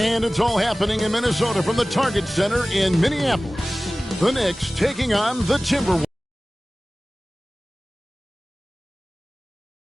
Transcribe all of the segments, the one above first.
And it's all happening in Minnesota from the Target Center in Minneapolis. The Knicks taking on the Timberwolves.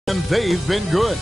And they've been good.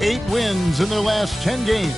8 wins in their last 10 games.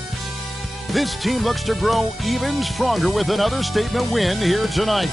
This team looks to grow even stronger with another statement win here tonight.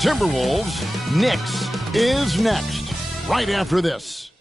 Timberwolves, Knicks is next, right after this.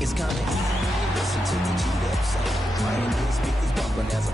It's kind of easy to listen to the G-Up sound. Right here, speakers bumping as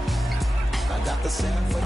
I got the sound for you.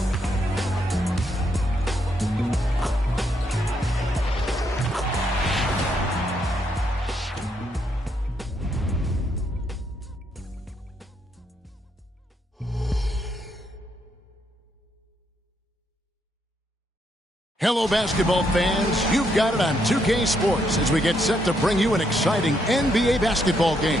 Hello, basketball fans. You've got it on 2K Sports as we get set to bring you an exciting NBA basketball game.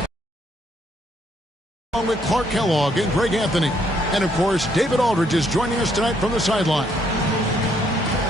Along with Clark Kellogg and Greg Anthony. And, of course, David Aldridge is joining us tonight from the sideline.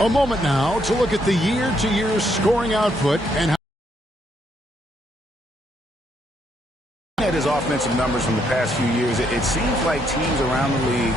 A moment now to look at the year-to-year scoring output and how at his offensive numbers from the past few years, it seems like teams around the league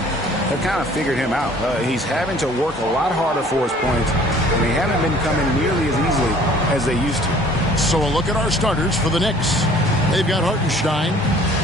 have kind of figured him out. He's having to work a lot harder for his points, and they haven't been coming nearly as easily as they used to. So a look at our starters for the Knicks. They've got Hartenstein,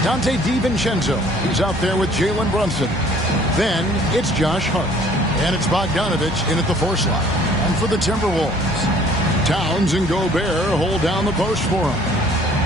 Dante DiVincenzo. He's out there with Jalen Brunson. Then it's Josh Hart, and it's Bogdanovich in at the 4 slot. And for the Timberwolves, Towns and Gobert hold down the post for him.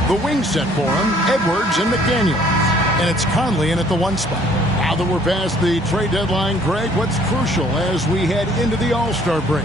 The wing set for him, Edwards and McDaniels. And it's Conley in at the 1 spot. Now that we're past the trade deadline, Greg, what's crucial as we head into the All-Star break?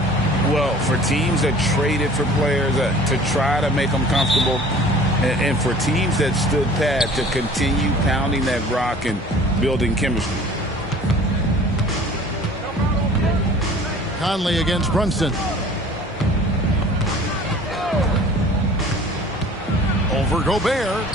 Well, for teams that traded for players to try to make them comfortable, and for teams that stood pat to continue pounding that rock and building chemistry. Conley against Brunson. Over Gobert.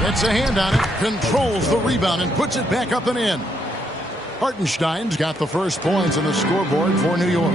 Gets a hand on it. Controls the rebound and puts it back up and in. Hartenstein's got the first points on the scoreboard for New York.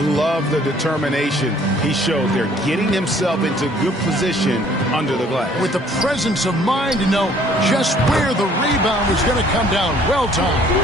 Love the determination he showed there, getting himself into good position under the glass. With the presence of mind to know just where the rebound was going to come down. Well timed.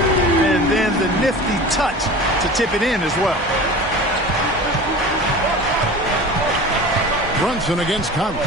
And then the nifty touch to tip it in as well. Brunson against Conley.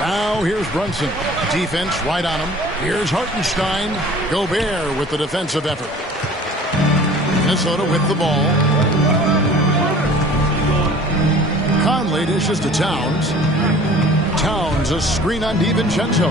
Now here's Brunson. Defense right on him. Here's Hartenstein. Gobert with the defensive effort. Minnesota with the ball. Conley dishes to Towns. Towns a screen on DiVincenzo.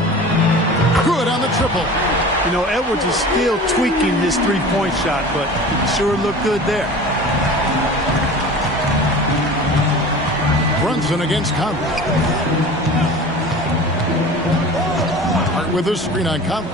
Good on the triple. You know, Edwards is still tweaking his three-point shot, but he sure looked good there. Brunson against Conley. With a screen on Conley.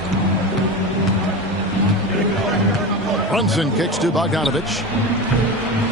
Brunson kicks to Bogdanovich.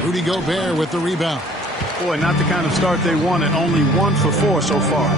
Rudy Gobert with the rebound. Boy, not the kind of start they wanted. Only 1 for 4 so far.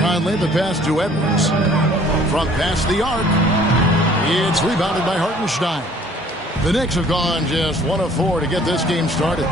Conley the pass to Edwards. From past the arc. It's rebounded by Hartenstein. The Knicks have gone just 1 of 4 to get this game started.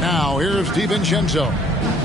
Now here's DiVincenzo.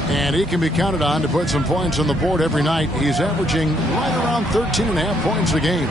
And he can be counted on to put some points on the board every night. He's averaging right around 13.5 points a game.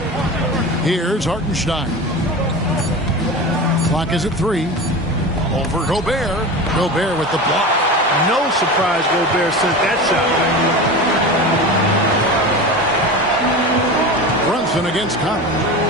Here's Hartenstein. Clock is at 3. Over Gobert. Gobert with the block. No surprise Gobert sent that shot. Brunson against Conley.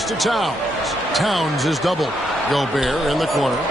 To Towns. Towns is doubled. Gobert in the corner.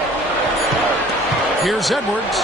Here's Edwards.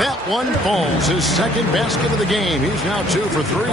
That one falls. His second basket of the game. He's now 2 for 3.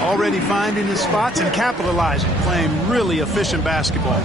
Already finding his spots and capitalizing. Playing really efficient basketball.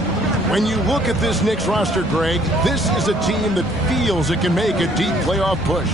When you look at this Knicks roster, Greg, this is a team that feels it can make a deep playoff push.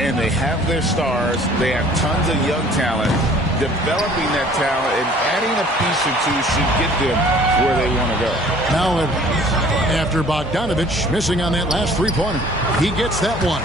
And they have their stars. They have tons of young talent. developing that talent and adding a piece or two should get them where they want to go. Now Edwards, after Bogdanovich missing on that last three-pointer, he gets that one.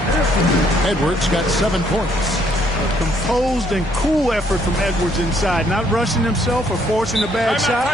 Edwards got 7 points. A composed and cool effort from Edwards inside, not rushing himself or forcing a bad shot,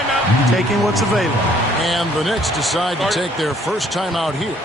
taking what's available. And the Knicks decide to take their first timeout here.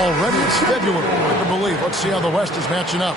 Already it's February. Hard to believe. Let's see how the West is matching up.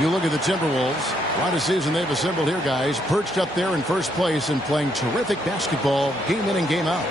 You look at the Timberwolves. What a season they've assembled here, guys. Perched up there in first place and playing terrific basketball game in and game out.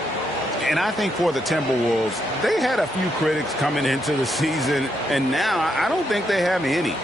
And I think for the Timberwolves, they had a few critics coming into the season, and now I don't think they have any.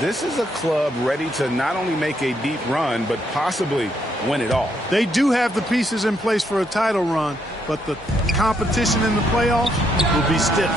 This is a club ready to not only make a deep run, but possibly win it all. They do have the pieces in place for a title run, but the competition in the playoffs will be stiff.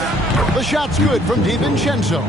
The shot's good from DiVincenzo.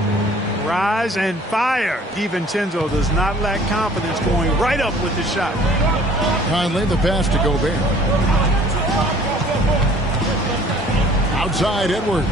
Rise and fire. DiVincenzo does not lack confidence, going right up with the shot. Conley, the pass to Gobert. Outside Edwards.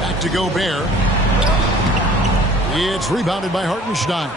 Back to Gobert. It's rebounded by Hartenstein.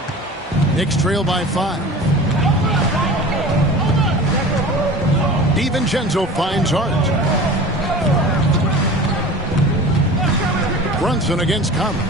Knicks trail by 5. DiVincenzo finds Hart. Brunson against Conley.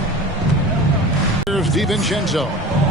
Here's DiVincenzo.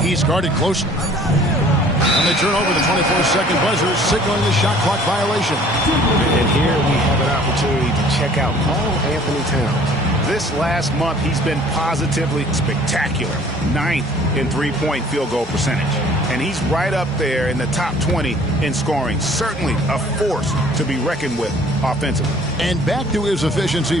He's guarded closely. And they turn over the 24-second buzzer, signaling the shot clock violation. And here we have an opportunity to check out Paul Anthony Towns. This last month, he's been positively spectacular. 9th in three-point field goal percentage. And he's right up there in the top 20 in scoring. Certainly a force to be reckoned with offensively. And back to his efficiency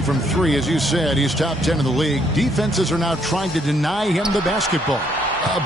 from 3, as you said, he's top 10 in the league. Defenses are now trying to deny him the basketball,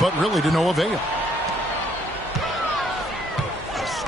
but really to no avail.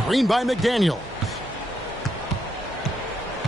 Screen by McDaniel.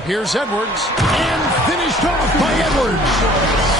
Here's Edwards, and finished off by Edwards.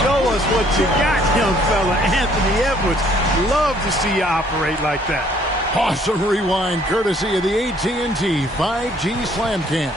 Show us what you got, young fella. Anthony Edwards. Love to see you operate like that. Awesome rewind, courtesy of the AT&T 5G Slam Cam.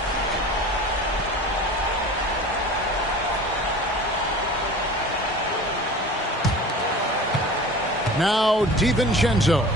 Now DiVincenzo.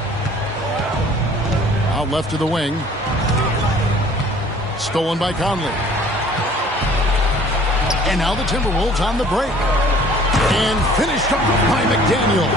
Out left to the wing. Stolen by Conley. And now the Timberwolves on the break. And finished off by McDaniel.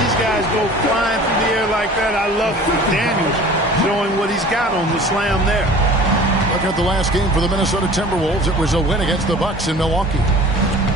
These guys go flying through the air like that. I love it. McDaniels showing what he's got on the slam there. Looking at the last game for the Minnesota Timberwolves, it was a win against the Bucks in Milwaukee.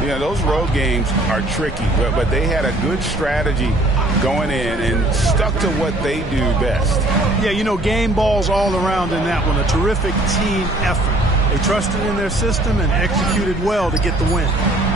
Yeah, those road games are tricky, but they had a good strategy going in and stuck to what they do best. Yeah, you know, game balls all around in that one. A terrific team effort. They trusted in their system and executed well to get the win.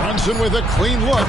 Brunson with a clean look.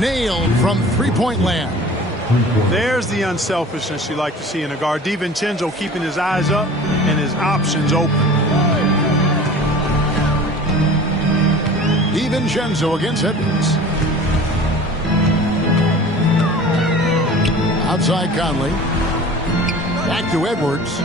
Nailed from three-point land. There's the unselfishness you like to see in a guard. DiVincenzo keeping his eyes up and his options open. DiVincenzo against Edwards. Outside Conley. Back to Edwards.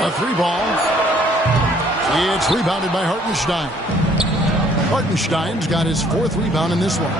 A 3-ball. It's rebounded by Hartenstein. Hartenstein's got his 4th rebound in this one.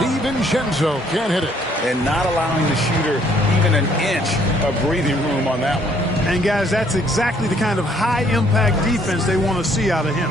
DiVincenzo can't hit it. And not allowing the shooter even an inch of breathing room on that one. And, guys, that's exactly the kind of high-impact defense they want to see out of him.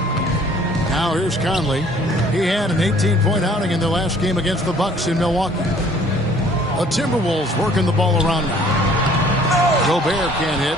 Now here's Conley. He had an 18-point outing in their last game against the Bucks in Milwaukee. The Timberwolves working the ball around now. Gobert can't hit.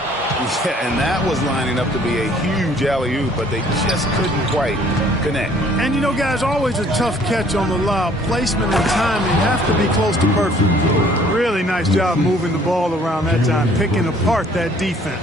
Yeah, and that was lining up to be a huge alley-oop, but they just couldn't quite connect. And, you know, guys, always a tough catch on the lob. Placement and timing have to be close to perfect. Really nice job moving the ball around that time, picking apart that defense.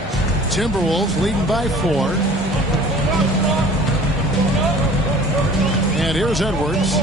Timberwolves leading by 4. And here's Edwards.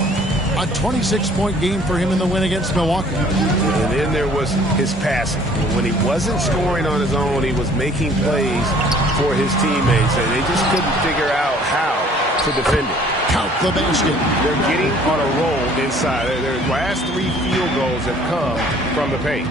A 26-point game for him in the win against Milwaukee. And then there was his passing. When he wasn't scoring on his own, he was making plays for his teammates, and they just couldn't figure out how to defend it. Count the basket. They're getting on a roll inside. Their last 3 field goals have come from the paint.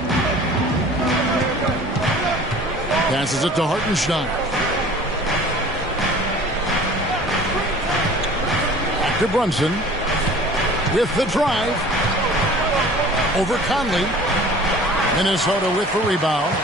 Passes it to Hartenstein. Back to Brunson. With the drive. Over Conley. Minnesota with the rebound.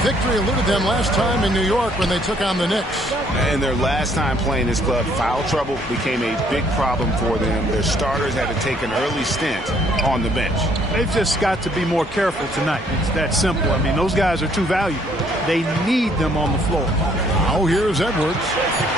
Victory eluded them last time in New York when they took on the Knicks. And their last time playing this club, foul trouble became a big problem for them. Their starters had to take an early stint on the bench. They've just got to be more careful tonight. It's that simple. I mean, those guys are too valuable. They need them on the floor. Now here's Edwards.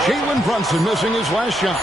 Jalen Brunson missing his last shot.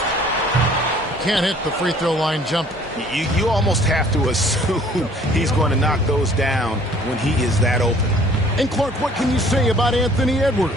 Can't hit the free throw line jumper. You almost have to assume he's going to knock those down when he is that open. And Clark, what can you say about Anthony Edwards?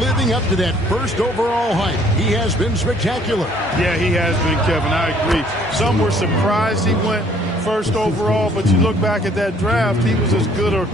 Living up to that first overall hype, he has been spectacular. Yeah, he has been, Kevin. I agree. Some were surprised he went first overall, but you look back at that draft, he was as good a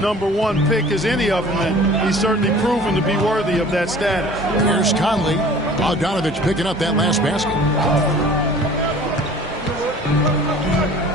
#1 pick as any of them, and he's certainly proven to be worthy of that status. Here's Conley. Bogdanovich picking up that last basket.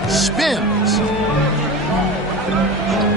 Spins.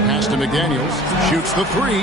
Pass to McDaniels. Shoots the 3.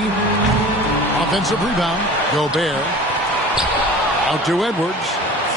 Offensive rebound. Gobert. Out to Edwards.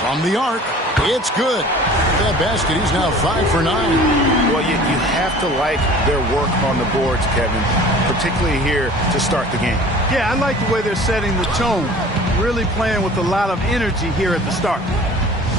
From the arc. It's good. That basket, he's now 5 for 9. Well, you have to like their work on the boards, Kevin, particularly here to start the game. Yeah, I like the way they're setting the tone. Really playing with a lot of energy here at the start.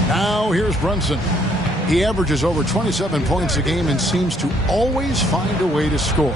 Now here's Brunson. He averages over 27 points a game and seems to always find a way to score.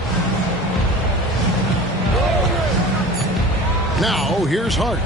Now here's Hart.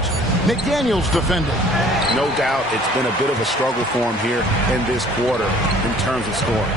McDaniels defending. No doubt it's been a bit of a struggle for him here in this quarter in terms of scoring.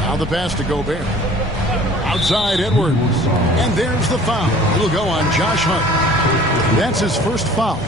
Now the pass to Gobert. Outside Edwards. And there's the foul. It'll go on Josh Hart. That's his first foul.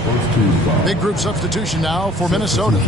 Big group substitution now for Minnesota.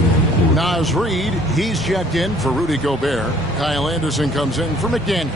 Naz Reid, he's checked in for Rudy Gobert. Kyle Anderson comes in for McDaniels.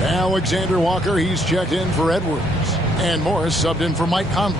Alexander Walker, he's checked in for Edwards. And Morris subbed in for Mike Conley.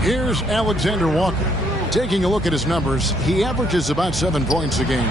Here's Alexander Walker. Taking a look at his numbers, he averages about 7 points a game.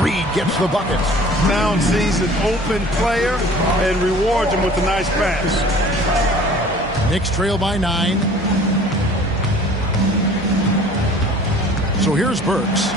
Reid gets the bucket. Now sees an open player and rewards him with a nice pass. Knicks trail by 9. So here's Burks.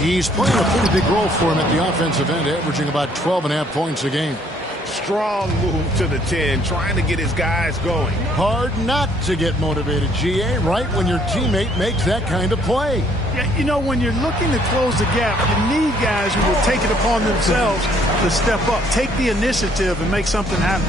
He's playing a pretty big role for him at the offensive end, averaging about 12.5 points a game. Strong move to the 10, trying to get his guys going. Hard not to get motivated, GA, right when your teammate makes that kind of play. Yeah, you know, when you're looking to close the gap, you need guys who will take it upon themselves to step up, take the initiative, and make something happen.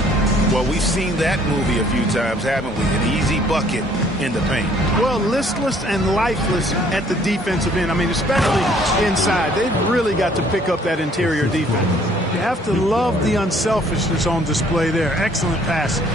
Well, we've seen that movie a few times, haven't we? An easy bucket in the paint. Well, listless and lifeless at the defensive end. I mean, especially inside. They've really got to pick up that interior defense. You have to love the unselfishness on display there. Excellent passing.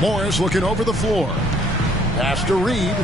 Morris looking over the floor. Pass to Reid.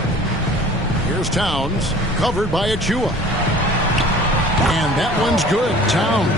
Here's Towns, covered by Achua. And that one's good. Towns.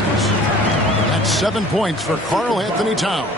That's 7 points for Karl Anthony Towns.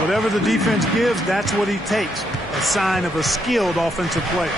Whatever the defense gives, that's what he takes. A sign of a skilled offensive player.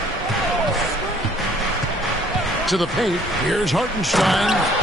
To the paint, here's Hartenstein,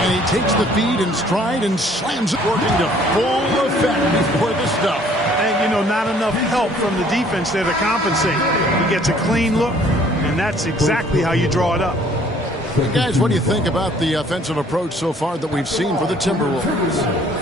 and he takes the feed in stride and slams it, working to full effect before the stuff. And, you know, not enough help from the defense there to compensate. He gets a clean look, and that's exactly how you draw it up. Hey guys, what do you think about the offensive approach so far that we've seen for the Timberwolves?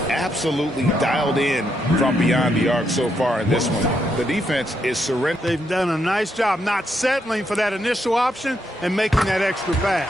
Absolutely dialed in from beyond the arc so far in this one. The defense is surrendering. They've done a nice job not settling for that initial option and making that extra pass.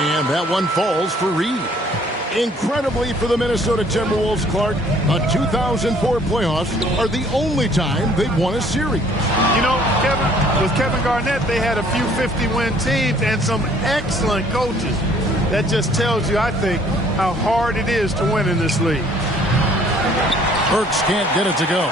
And that one falls for Reed. Incredibly for the Minnesota Timberwolves, Clark, a 2004 playoffs are the only time they've won a series. You know, Kevin, with Kevin Garnett, they had a few 50-win teams and some excellent coaches. That just tells you, I think, how hard it is to win in this league. Burks can't get it to go.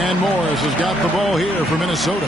And Morris has got the ball here for Minnesota.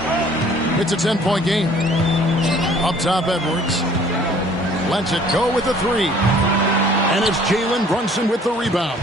It's a 10-point game. Up top, Edwards. Lets it go with the three. And it's Jalen Brunson with the rebound.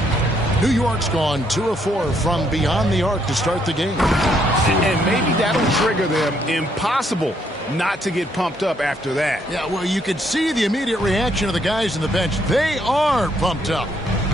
New York's gone 2 of 4 from beyond the arc to start the game. And maybe that'll trigger them. Impossible not to get pumped up after that. Yeah, well, you could see the immediate reaction of the guys on the bench. They are pumped up.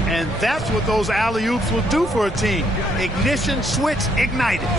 And that's what those alley-oops will do for a team. Ignition switch ignited.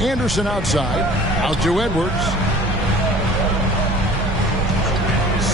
Anderson outside. Out to Edwards.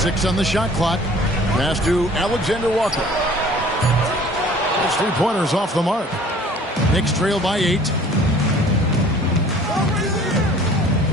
6 on the shot clock. Pass to Alexander Walker. His three-pointers off the mark. Knicks trail by 8.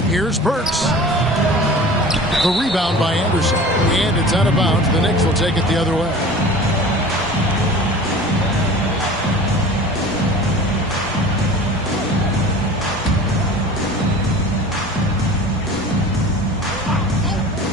Here's Burks. The rebound by Anderson. And it's out of bounds. The Knicks will take it the other way.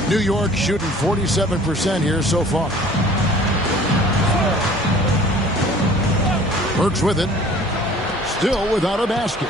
New York shooting 47% here so far. Burks with it. Still without a basket.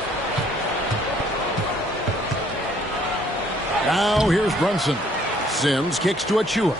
Now here's Brunson. Sims kicks to Achua.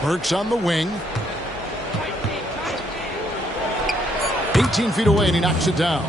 Burks on the wing. 18 feet away, and he knocks it down.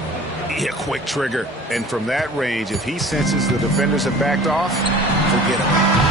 Yeah, quick trigger. And from that range, if he senses the defenders have backed off, forget about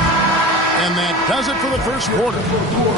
it. And that does it for the first quarter.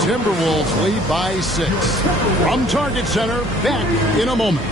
Timberwolves lead by 6. From Target Center, back in a moment.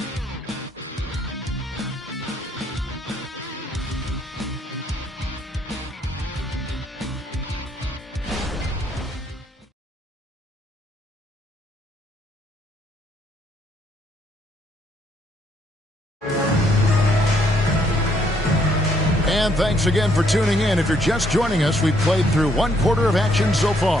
And thanks again for tuning in. If you're just joining us, we've played through 1 quarter of action so far.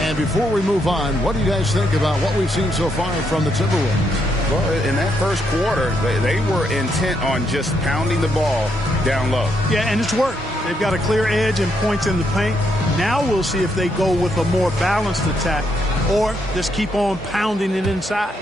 And before we move on, what do you guys think about what we've seen so far from the Timberwolves? Well, in that first quarter, they were intent on just pounding the ball down low. Yeah, and it's worked. They've got a clear edge and points in the paint. Now we'll see if they go with a more balanced attack or just keep on pounding it inside.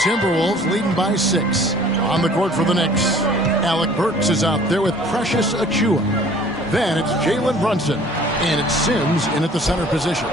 Timberwolves leading by 6. On the court for the Knicks. Alec Burks is out there with Precious Achua. Then it's Jalen Brunson. And it's Sims in at the center position.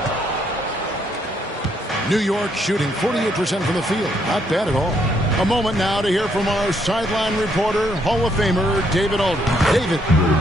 New York shooting 48% from the field. Not bad at all. A moment now to hear from our sideline reporter, Hall of Famer, David Aldridge. David.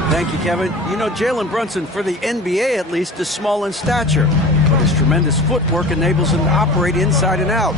Thank you, Kevin. You know, Jalen Brunson, for the NBA at least, is small in stature. But his tremendous footwork enables him to operate inside and out.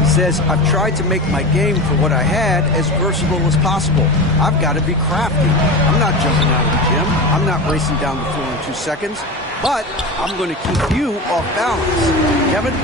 He says, I've tried to make my game for what I had as versatile as possible. I've got to be crafty. I'm not jumping out of the gym. I'm not racing down the floor in 2 seconds. But I'm going to keep you off balance. Kevin?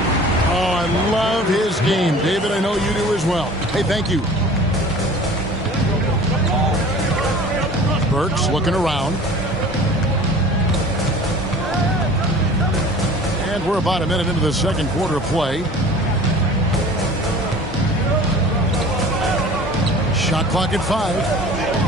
Oh, I love his game. David, I know you do as well. Hey, thank you. Burks looking around. And we're about a minute into the second quarter of play. Shot clock at 5.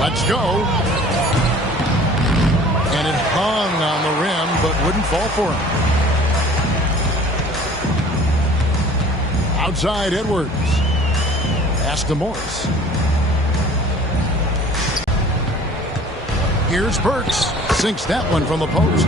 Let's go. And it hung on the rim, but wouldn't fall for him. Outside Edwards. Pass to Morris. Here's Burks. Sinks that one from the post.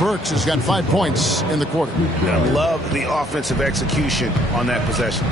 Burks has got 5 points in the quarter. I love the offensive execution on that possession.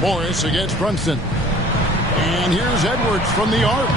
Morris against Brunson. And here's Edwards from the arc.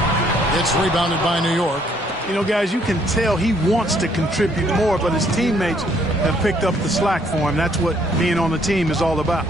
It's rebounded by New York. You know, guys, you can tell he wants to contribute more, but his teammates have picked up the slack for him. That's what being on the team is all about.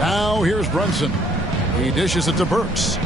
Now here's Brunson. He dishes it to Burks.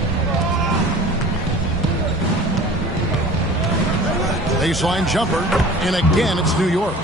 Baseline jumper, and again it's New York.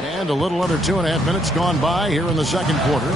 And a little under 2.5 minutes gone by here in the second quarter.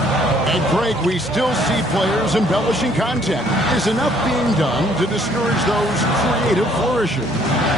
And Greg, we still see players embellishing content. Is enough being done to discourage those creative flourishes?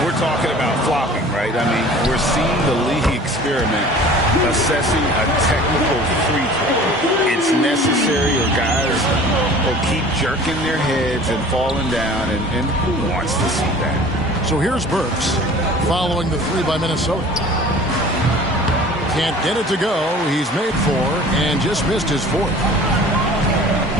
We're talking about flopping, right? I mean, we're seeing the league experiment assessing a technical free throw. It's necessary, or guys will keep jerking their heads and falling down, and who wants to see that? So here's Burks following the 3 by Minnesota. Can't get it to go. He's made 4 and just missed his 4th.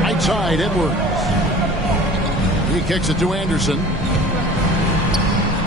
Right side, Edwards. He kicks it to Anderson.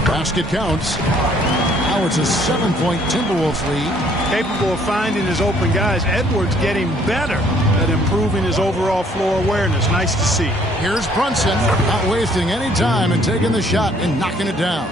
Basket counts. Now it's a 7-point Timberwolves lead. Capable of finding his open guys. Edwards getting better at improving his overall floor awareness. Nice to see. Here's Brunson, not wasting any time and taking the shot and knocking it down.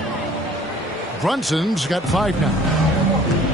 Brunson's got 5 now.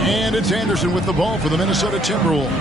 And it's Anderson with the ball for the Minnesota Timberwolves.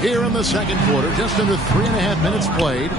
Here in the second quarter, just under 3.5 minutes played.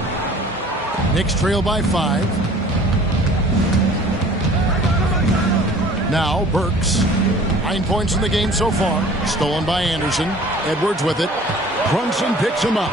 Knicks trail by 5. Now Burks. 9 points in the game so far. Stolen by Anderson. Edwards with it. Brunson picks him up.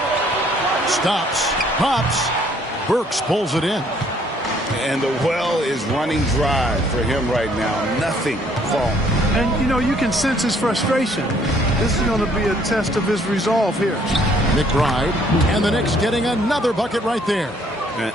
Stops. Pops. Burks pulls it in. And the well is running dry for him right now. Nothing falling. And, you know, you can sense his frustration. This is going to be a test of his resolve here. McBride. And the Knicks getting another bucket right there.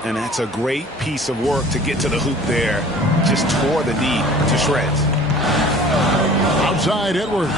And that's a great piece of work to get to the hoop there. Just tore the D to shreds. Outside Edwards.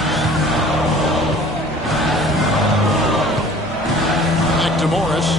Back to Morris.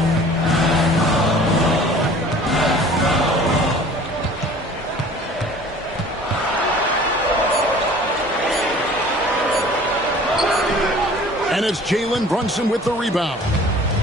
And it's Jalen Brunson with the rebound.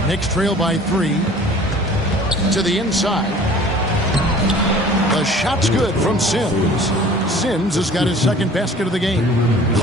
Knicks trail by 3. To the inside. The shot's good from Sims. Sims has got his second basket of the game.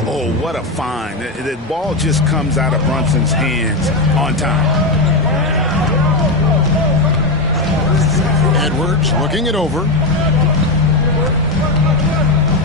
Oh, what a find. The ball just comes out of Brunson's hands on time. Edwards looking it over.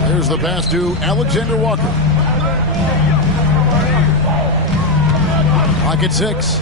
There's the pass to Alexander Walker. Clock at 6.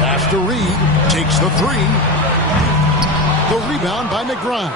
Pass to Reed. Takes the 3. The rebound by McBride.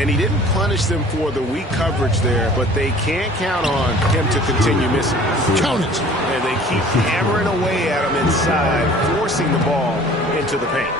And he didn't punish them for the weak coverage there, but they can't count on him to continue missing. Count it. And they keep hammering away at him inside, forcing the ball into the paint.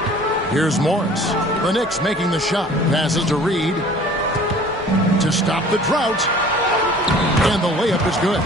Here's Morris. The Knicks making the shot. Passes to Reed. To stop the drought. And the layup is good.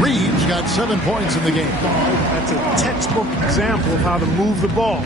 Reed's got 7 points in the game. That's a textbook example of how to move the ball.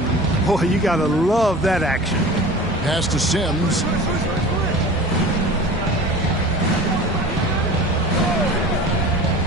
Boy, you got to love that action. Pass to Sims.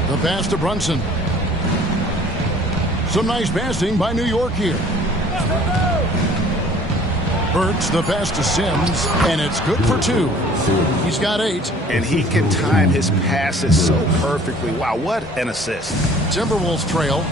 The pass to Brunson. Some nice passing by New York here. Burks, the pass to Sims, and it's good for 2. He's got 8. And he can time his passes so perfectly. Wow, what an assist. Timberwolves trail.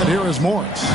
And here is Morris.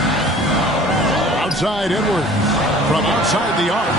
Outside Edwards. From outside the arc.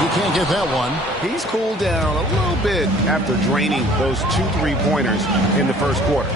He can't get that one. He's cooled down a little bit after draining those 2 3-pointers in the first quarter.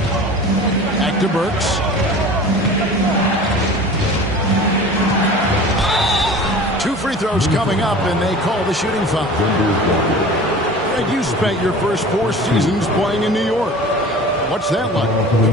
Back to Burks. 2 free throws coming up, and they call the shooting foul. And you spent your first 4 seasons playing in New York. What's that like?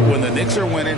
When the Knicks are winning,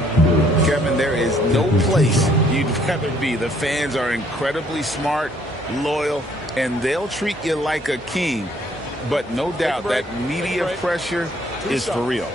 Kevin, there is no place you'd rather be. The fans are incredibly smart, loyal, and they'll treat you like a king. But no doubt that media pressure is for real.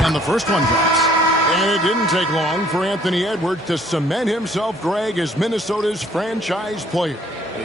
And the first one drops. And it didn't take long for Anthony Edwards to cement himself, Greg, as Minnesota's franchise player.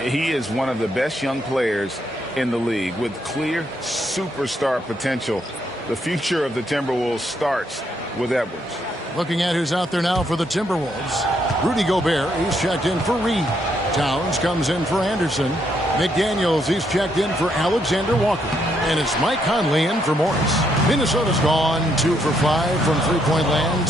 He is one of the best young players in the league with clear superstar potential. The future of the Timberwolves starts with Edwards. Looking at who's out there now for the Timberwolves. Rudy Gobert, he's checked in for Reed. Towns comes in for Anderson. McDaniels, he's checked in for Alexander Walker. And it's Mike Conley in for Morris. Minnesota's gone 2 for 5 from three-point land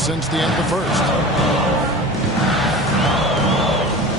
since the end of the first.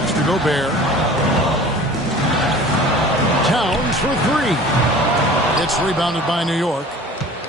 Mr. Gobert. Towns for 3. It's rebounded by New York.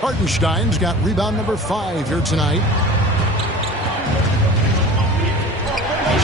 Hartenstein's got rebound number 5 here tonight.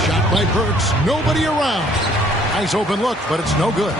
Shot by Burks. Nobody around. Nice open look, but it's no good.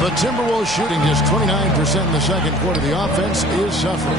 The Timberwolves shooting just 29% in the second quarter. The offense is suffering.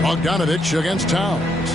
Bogdanovich against Towns.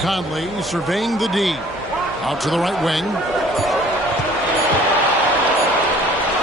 Conley surveying the D. Out to the right wing.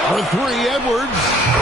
For 3, Edwards.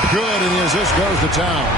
Good, and the assist goes to Towns.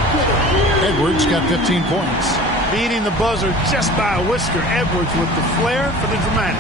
Edwards got 15 points. Beating the buzzer just by a whisker. Edwards with the flair for the dramatic.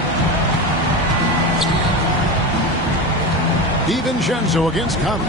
DiVincenzo against Conley.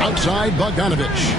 Outside Bogdanovich.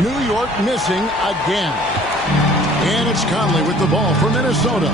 New York missing again. And it's Conley with the ball for Minnesota.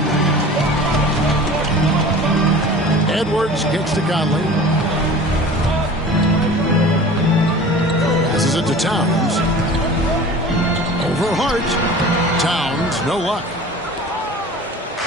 Edwards gets to Conley. Passes it to Towns. Over Hart. Towns, no luck.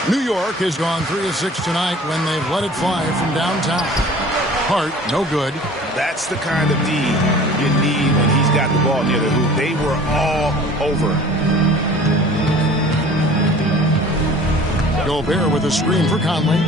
New York has gone 3 of 6 tonight when they've let it fly from downtown. Hart, no good. That's the kind of D you need when he's got the ball near the hoop. They were all over. Gobert with a screen for Conley.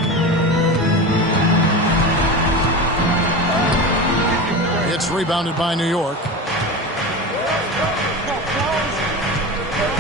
It's rebounded by New York.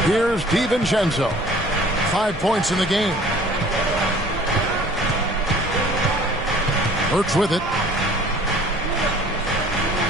Here's DiVincenzo. 5 points in the game. Burks with it.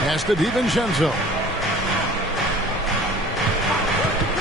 Pass to DiVincenzo.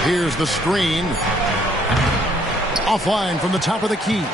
Here's the screen. Offline from the top of the key.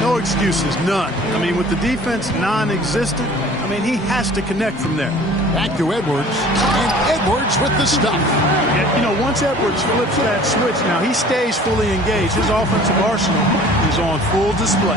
No excuses, none. I mean, with the defense non-existent, I mean, he has to connect from there. Back to Edwards. And Edwards with the stuff. Yeah, you know, once Edwards flips that switch, now he stays fully engaged. His offensive arsenal is on full display.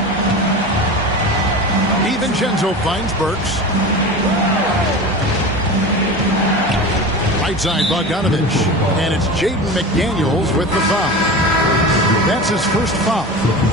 DiVincenzo finds Burks. Right side, Bogdanovich. And it's Jaden McDaniels with the foul. That's his first foul.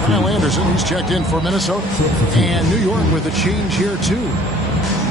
Kyle Anderson, he's checked in for Minnesota. And New York with a change here, too.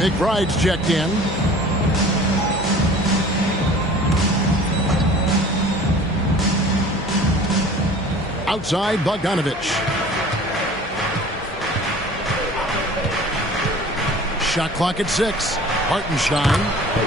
McBride's checked in. Outside, Bogdanovich. Shot clock at 6. Hartenstein.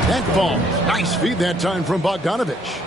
That ball. Nice feed that time from Bogdanovich.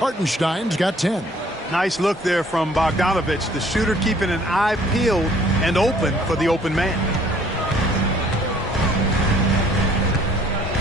Hartenstein's got 10. Nice look there from Bogdanovich, the shooter keeping an eye peeled and open for the open man.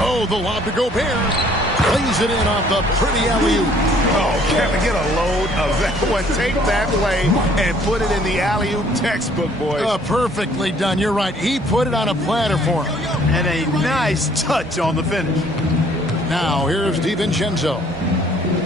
Oh, the lob to Gobert. Lays it in off the pretty alley-oop. Oh, Kevin, get a load of that one. Take that play and put it in the alley-oop textbook, boys. Perfectly done. You're right. He put it on a platter for him. And a nice touch on the finish. Now, here's DiVincenzo.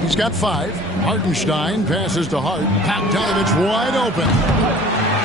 He's got 5. Hartenstein passes to Hart. Bogdanovich wide open.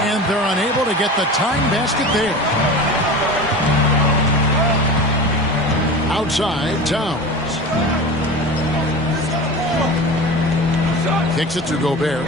And they're unable to get the time basket there. Outside, Towns. Kicks it to Gobert.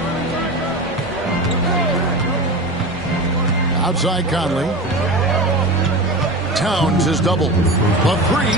Outside Conley. Towns is doubled. The three.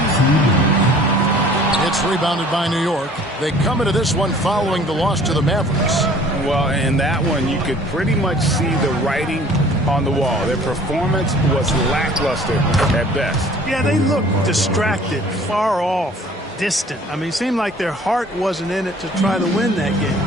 It's rebounded by New York. They come into this one following the loss to the Mavericks. Well, in that one, you could pretty much see the writing on the wall. Their performance was lackluster at best. Yeah, they looked distracted, far off, distant. I mean, it seemed like their heart wasn't in it to try to win that game.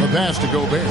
The pass to Gobert.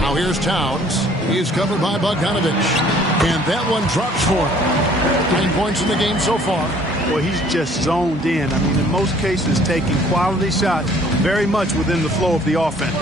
Now here's Towns. He is covered by Bogdanovich. And that one drops for him. 9 points in the game so far. Well, he's just zoned in. I mean, in most cases, taking quality shots very much within the flow of the offense.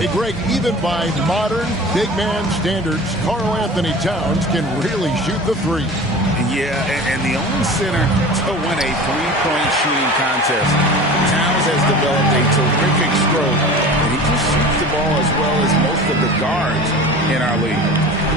Hey, Greg, even by modern big man standards, Karl Anthony Towns can really shoot the three. Yeah, and the only center to win a three-point shooting contest. Towns has developed a terrific stroke, and he just shoots the ball as well as most of the guards in our league.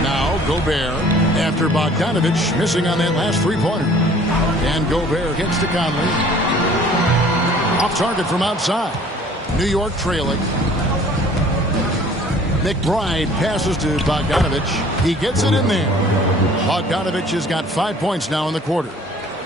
Now Gobert, after Bogdanovich missing on that last three-pointer. And Gobert gets to Conley. Off target from outside. New York trailing. McBride passes to Bogdanovich. He gets it in there. Bogdanovich has got 5 points now in the quarter.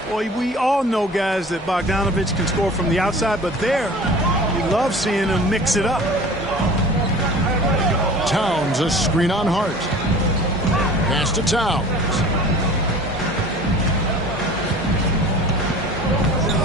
Well, we all know, guys, that Bogdanovich can score from the outside, but there, we love seeing him mix it up. Towns, a screen on Hart. Pass to Towns.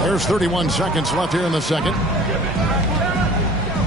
There's 31 seconds left here in the second.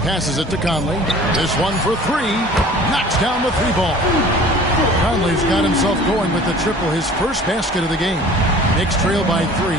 Passes it to Conley. This one for three. Knocks down the three ball. Conley's got himself going with the triple, his first basket of the game. Knicks trail by 3.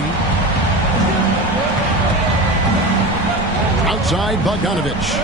Outside Bogdanovich.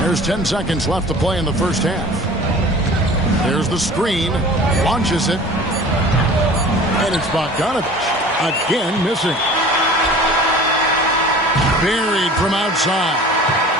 There's 10 seconds left to play in the first half. There's the screen. Launches it. And it's Bogdanovich. Again missing. Buried from outside.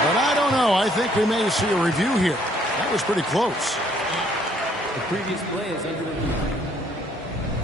But I don't know. I think we may see a review here. That was pretty close. The previous play is under review.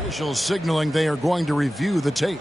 Officials signaling they are going to review the tape.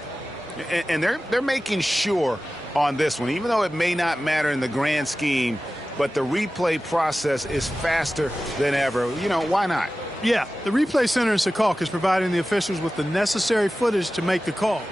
And they're making sure on this one, even though it may not matter in the grand scheme, but the replay process is faster than ever. You know, why not? Yeah, the replay center in Secaucus is providing the officials with the necessary footage to make the call.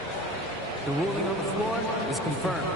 The ruling on the floor is confirmed.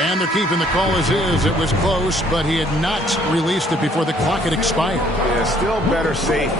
And they're keeping the call as is. It was close, but he had not released it before the clock had expired. Yeah, still better safe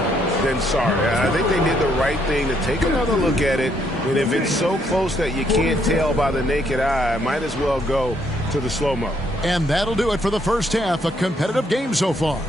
than sorry. I think they did the right thing to take another look at it. And if it's so close that you can't tell by the naked eye, might as well go to the slow-mo. And that'll do it for the first half. A competitive game so far.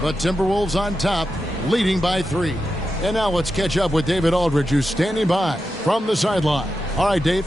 But Timberwolves on top, leading by 3. And now let's catch up with David Aldridge, who's standing by from the sideline. All right, Dave.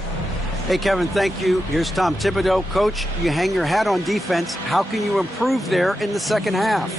Hey, Kevin, thank you. Here's Tom Thibodeau. Coach, you hang your hat on defense. How can you improve there in the second half?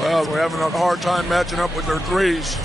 Well, we're having a hard time matching up with their threes.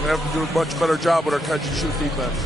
We have to do a much better job with our catch-and-shoot defense.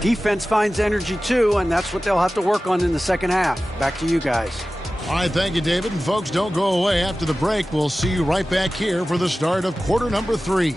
Defense finds energy, too, and that's what they'll have to work on in the second half. Back to you guys. All right, thank you, David. And folks, don't go away. After the break, we'll see you right back here for the start of quarter number 3.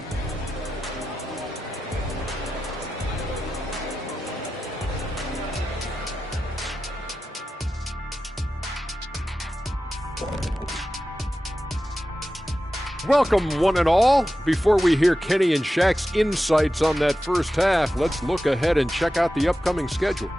Welcome, one and all. Before we hear Kenny and Shaq's insights on that first half, let's look ahead and check out the upcoming schedule.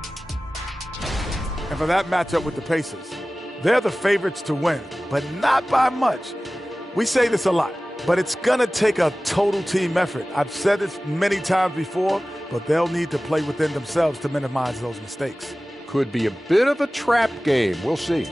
And for that matchup with the Pacers, they're the favorites to win, but not by much. We say this a lot, but it's going to take a total team effort. I've said this many times before, but they'll need to play within themselves to minimize those mistakes. Could be a bit of a trap game. We'll see.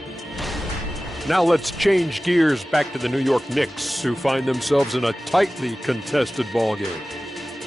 Now let's change gears back to the New York Knicks, who find themselves in a tightly contested ball game.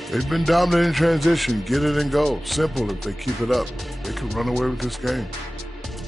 They've been dominant in transition. Get it and go. Simple if they keep it up. They can run away with this game.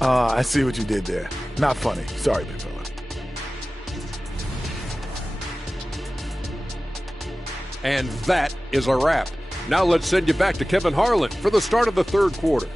I see what you did there. Not funny. Sorry, big fella. And that is a wrap. Now let's send you back to Kevin Harlan for the start of the third quarter.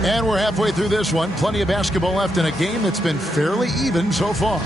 And we're halfway through this one. Plenty of basketball left in a game that's been fairly even so far.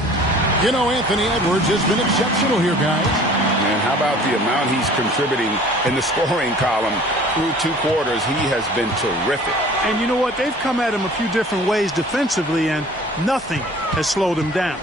You know, Anthony Edwards has been exceptional here, guys. And how about the amount he's contributing in the scoring column through 2 quarters? He has been terrific. And you know what? They've come at him a few different ways defensively, and nothing has slowed him down.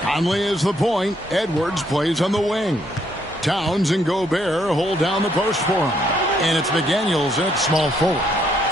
Conley is the point. Edwards plays on the wing. Towns and Gobert hold down the post for him. And it's McDaniels at small forward.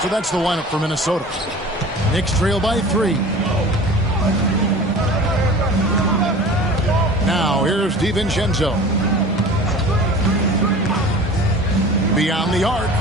So that's the lineup for Minnesota. Knicks trail by 3. Now here's DiVincenzo. Beyond the arc.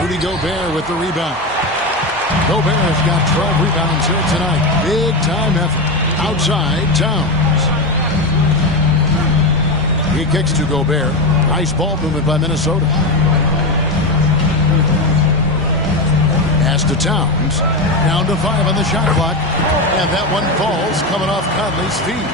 Rudy Gobert with the rebound. Gobert has got 12 rebounds here tonight. Big time effort. Outside, Towns. He kicks to Gobert. Nice ball movement by Minnesota. Pass to Towns. Down to 5 on the shot clock. And that one falls coming off Conley's feet.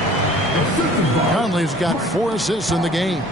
Conley's got 4 assists in the game.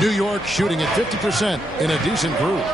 New York shooting at 50% in a decent groove.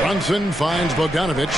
Brunson finds Bogdanovic.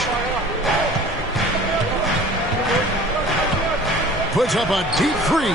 Puts up a deep 3.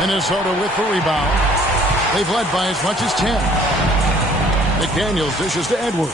Minnesota with the rebound. They've led by as much as 10. McDaniels dishes to Edwards.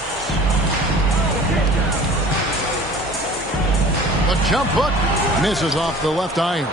The jump hook misses off the left iron.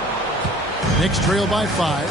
Knicks trail by 5.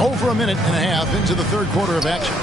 Over a minute and a half into the third quarter of action.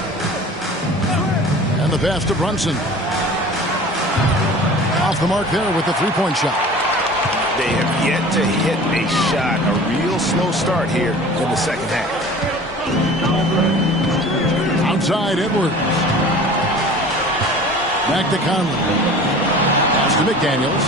And the pass to Brunson. Off the mark there with the three-point shot. They have yet to hit a shot. A real slow start here in the second half. Outside Edwards. Back to Conley. Pass to McDaniels.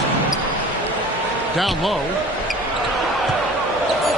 Down low.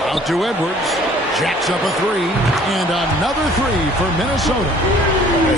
Out to Edwards. Jacks up a 3. And another 3 for Minnesota.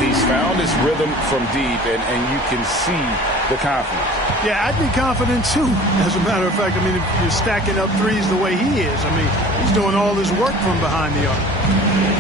He's found his rhythm from deep, and you can see the confidence. Yeah, I'd be confident too. As a matter of fact, I mean, if you're stacking up threes the way he is, I mean, he's doing all his work from behind the arc.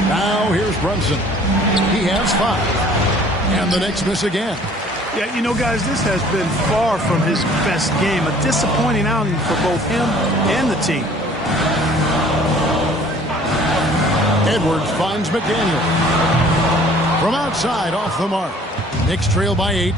Now here's Brunson. He has 5. And the Knicks miss again. Yeah, you know, guys, this has been far from his best game. A disappointing outing for both him and the team. Edwards finds McDaniel. From outside, off the mark. Knicks trail by 8.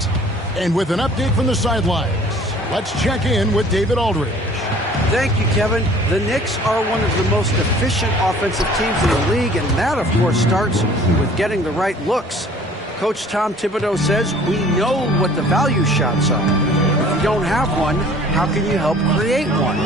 And with an update from the sidelines, let's check in with David Aldridge. Thank you, Kevin. The Knicks are one of the most efficient offensive teams in the league, and that, of course, starts with getting the right looks. Coach Tom Thibodeau says we know what the value shots are. If you don't have one, how can you help create one?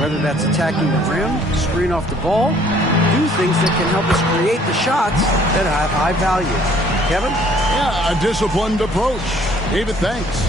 Whether that's attacking the rim, screen off the ball, do things that can help us create the shots that have high value. Kevin? Yeah, a disciplined approach. David, thanks.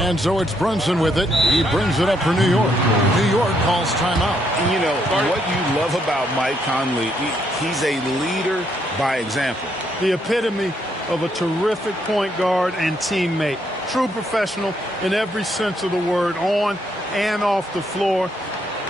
And so it's Brunson with it. He brings it up for New York. New York calls timeout. And you know, what you love about Mike Conley, he's a leader by example. The epitome of a terrific point guard and teammate. True professional in every sense of the word, on and off the floor.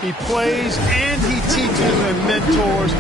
He plays and he teaches and mentors.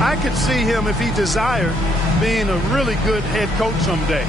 I could see him, if he desired, being a really good head coach someday.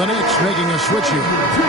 The Knicks making a switch here.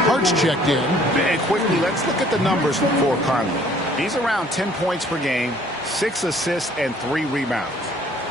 Hart's checked in. And quickly, let's look at the numbers for Conley. He's around 10 points per game, 6 assists, and 3 rebounds.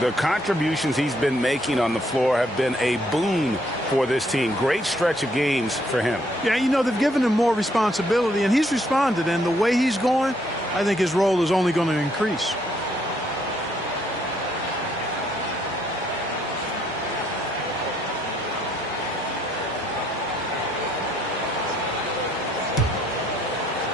The contributions he's been making on the floor have been a boon for this team. Great stretch of games for him. Yeah, you know, they've given him more responsibility, and he's responded. And the way he's going, I think his role is only going to increase.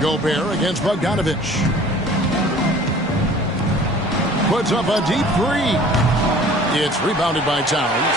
Gobert against Bogdanovich. Puts up a deep three. It's rebounded by Towns.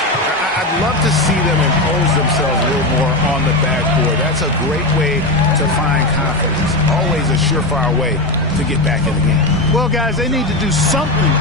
I'd love to see them impose themselves a little more on the backboard. That's a great way to find confidence. Always a surefire way to get back in the game. Well, guys, they need to do something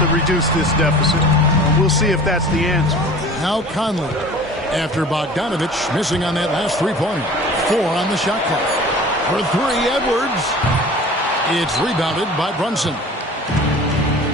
to reduce this deficit. We'll see if that's the answer. Now Conley, after Bogdanovich missing on that last three-pointer. 4 on the shot clock. For 3, Edwards. It's rebounded by Brunson.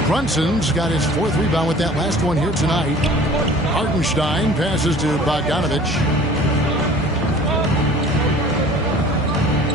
Brunson's got his 4th rebound with that last one here tonight. Hartenstein passes to Bogdanovich.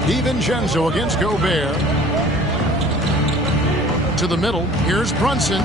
DiVincenzo against Gobert. To the middle. Here's Brunson.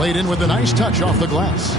Laid in with a nice touch off the glass.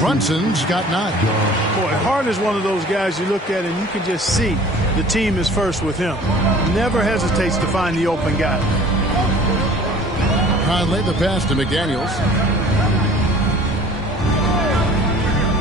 Brunson's got 9. Boy, Hart is one of those guys you look at and you can just see the team is first with him. Never hesitates to find the open guy. Conley, the pass to McDaniels.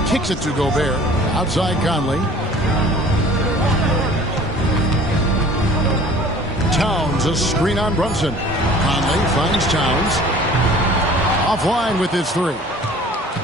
Kicks it to Gobert. Outside Conley. Towns, a screen on Brunson. Conley finds Towns. Offline with his 3.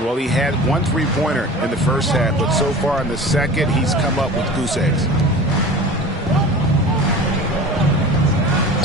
Well, he had 1 3-pointer in the first half, but so far in the second, he's come up with goose eggs.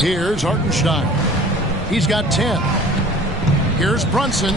Here's Hartenstein. He's got 10. Here's Brunson.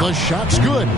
The shot's good.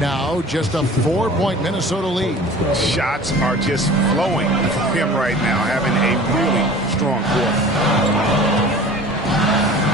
Now just a 4-point Minnesota lead. Shots are just flowing for him right now, having a really strong quarter.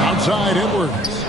Outside Edwards.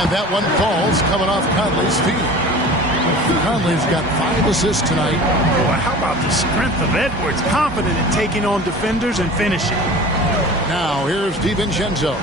And that one falls coming off Conley's feet. Conley's got 5 assists tonight. Boy, how about the strength of Edwards? Confident in taking on defenders and finishing. Now here's DiVincenzo.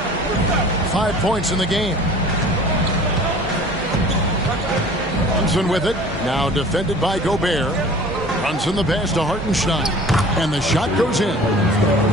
5 points in the game. Brunson with it. Now defended by Gobert. Brunson the pass to Hartenstein. And the shot goes in.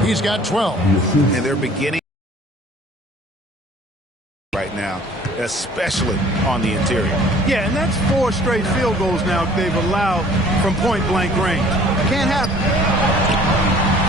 He's got 12. And they're beginning right now, especially on the interior. Yeah, and that's 4 straight field goals now they've allowed from point-blank range. Can't happen.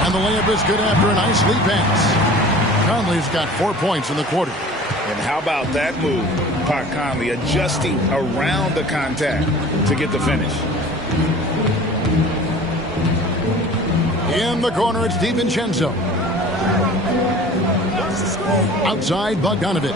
And the layup is good after a nice lead pass. Conley's got 4 points in the quarter. And how about that move? Pat Conley adjusting around the contact to get the finish. In the corner, it's DiVincenzo. Outside, Bogdanovich.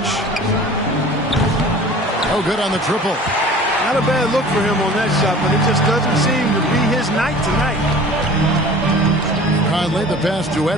Oh, good on the triple. Not a bad look for him on that shot, but it just doesn't seem to be his night tonight. Conley, the pass to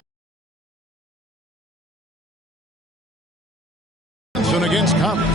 Edson against Conley.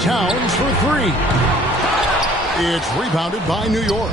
Towns for 3. It's rebounded by New York.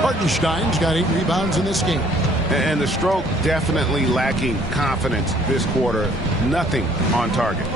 Hartenstein's got 8 rebounds in this game. And the stroke definitely lacking confidence this quarter. Nothing on target.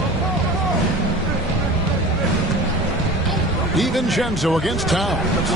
DiVincenzo against Towns.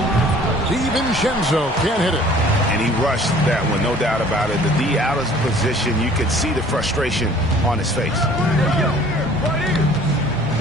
DiVincenzo can't hit it. And he rushed that one, no doubt about it. The D out of position, you could see the frustration on his face.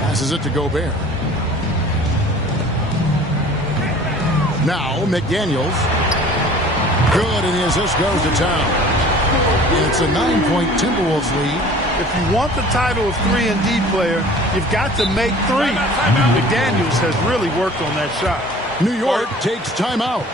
Passes it to Gobert. Now McDaniels. Good, and the assist goes to Towns. It's a 9-point Timberwolves lead. If you want the title of 3-and-D player, you've got to make 3. McDaniels has really worked on that shot. New York takes timeout.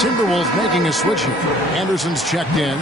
Timberwolves making a switch here. Anderson's checked in.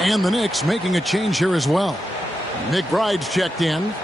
And the Knicks making a change here as well. McBride's checked in.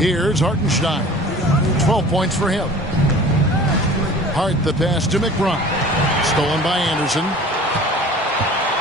Here's Hartenstein. 12 points for him. Hart the pass to McBride. Stolen by Anderson.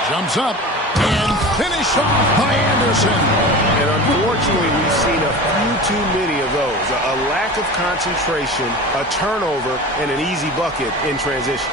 Jumps up and finished off by Anderson. And unfortunately, we've seen a few too many of those. A lack of concentration, a turnover, and an easy bucket in transition.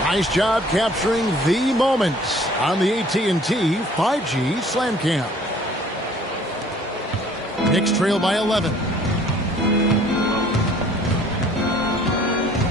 Nice job capturing the moments on the AT&T 5G Slam Cam. Knicks trail by 11.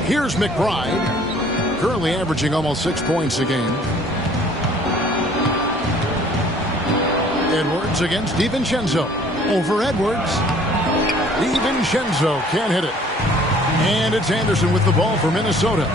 Here's McBride, currently averaging almost 6 points a game. Edwards against DiVincenzo. Over Edwards. DiVincenzo can't hit it. And it's Anderson with the ball for Minnesota.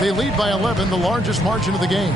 They lead by 11, the largest margin of the game.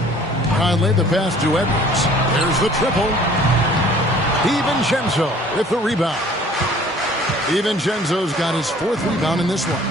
Conley the pass to Edwards. There's the triple. DiVincenzo with the rebound. DiVincenzo's got his 4th rebound in this one.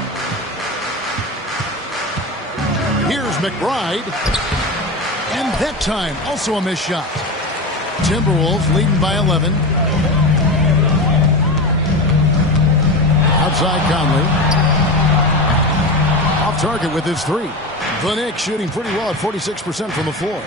Here's McBride. And that time, also a missed shot. Timberwolves leading by 11. Outside Conley. Off target with his 3. The Knicks shooting pretty well at 46% from the floor.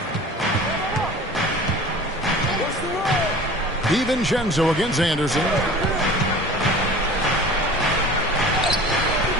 DiVincenzo against Anderson.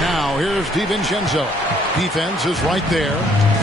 Now here's DiVincenzo. Defense is right there.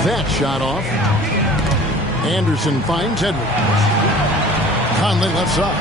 That shot off. Anderson finds Edwards. Conley left side.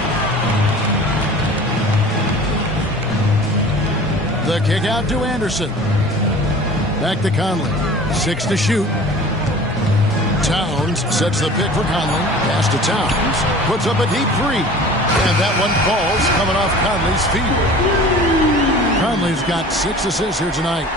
The kick out to Anderson. Back to Conley. 6 to shoot. Towns sets the pick for Conley. Pass to Towns. Puts up a deep 3. And that one falls coming off Conley's feet. Conley's got 6 assists here tonight.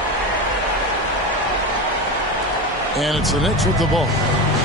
And it's the Knicks with the ball.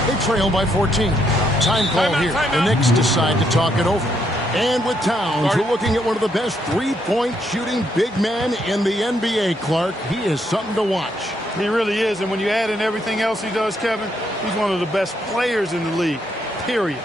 They trail by 14. Time call here. The Knicks decide to talk it over. And with Towns, we're looking at one of the best three-point shooting big men in the NBA, Clark. He is something to watch. He really is. And when you add in everything else he does, Kevin, he's one of the best players in the league, period.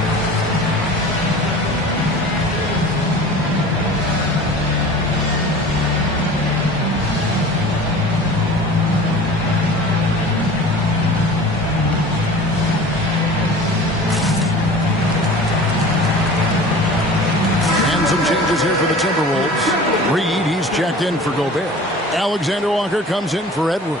Here for the Timberwolves. Reed, he's checked in for Gobert. Alexander Walker comes in for Edwards.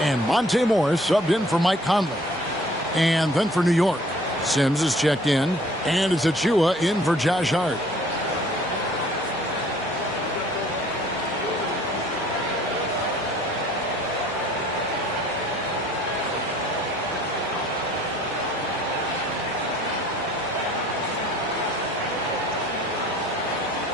And Monte Morris subbed in for Mike Conley. And then for New York, Sims is checked in. And it's Achua in for Josh Hart.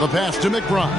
The pass to McBride.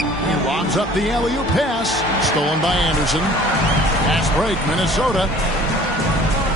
He lobs up the alley-oop pass. Stolen by Anderson. Pass break, Minnesota.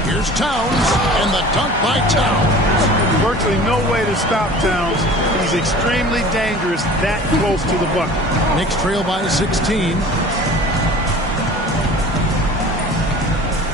Here's Towns, and the dunk by Towns. Virtually no way to stop Towns. He's extremely dangerous that close to the bucket. Knicks trail by 16.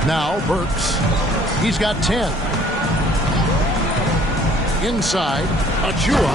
Now Burks. He's got 10. Inside, Achua.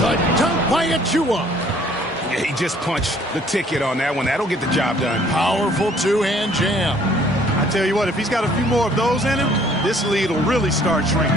The dunk by Achua. Yeah, he just punched the ticket on that one. That'll get the job done. Powerful two-hand jam. I tell you what, if he's got a few more of those in him, this lead will really start shrinking.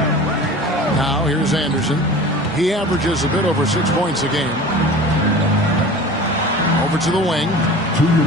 Now here's Anderson. He averages a bit over 6 points a game. Over to the wing.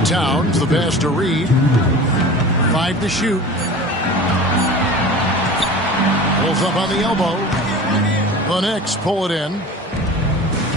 Towns, the pass to Reed. 5 to shoot. Pulls up on the elbow. The Knicks pull it in.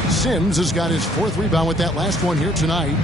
Sims has got his 4th rebound with that last one here tonight.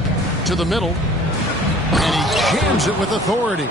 To the middle. And he jams it with authority.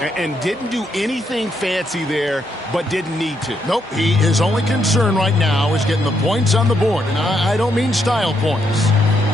And didn't do anything fancy there, but didn't need to. Nope, his only concern right now is getting the points on the board. And I don't mean style points.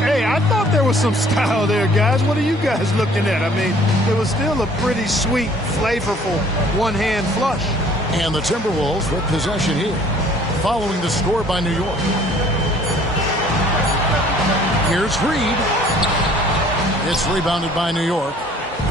Hey, I thought there was some style there, guys. What are you guys looking at? I mean, it was still a pretty sweet, flavorful one-hand flush. And the Timberwolves with possession here, following the score by New York. Here's Reed. It's rebounded by New York.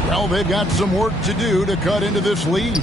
Well, they've got some work to do to cut into this lead.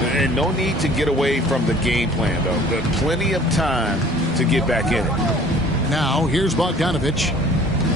And no need to get away from the game plan, though. There's plenty of time to get back in it. Now, here's Bogdanovich.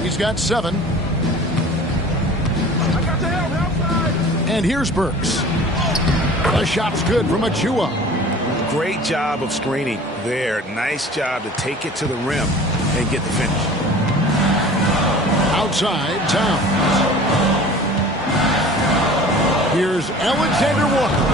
He's got 7. And here's Burks. The shot's good from Achua. Great job of screening there. Nice job to take it to the rim and get the finish. Outside, Towns. Here's Alexander Walker.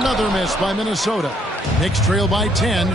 Another miss by Minnesota. Knicks trail by 10.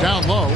Down low.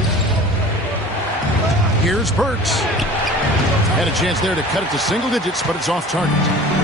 Here's Burks. Had a chance there to cut it to single digits, but it's off target.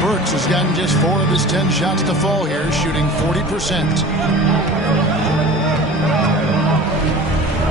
Burks has gotten just 4 of his 10 shots to fall here, shooting 40%.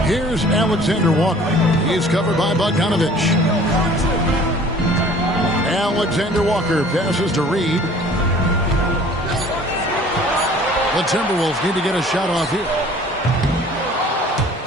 Here's Alexander Walker. He is covered by Bogdanovich. Alexander Walker passes to Reed. The Timberwolves need to get a shot off here.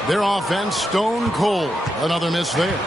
Their offense stone cold. Another miss there.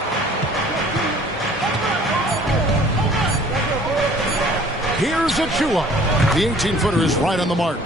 Here's Achua. The 18-footer is right on the mark.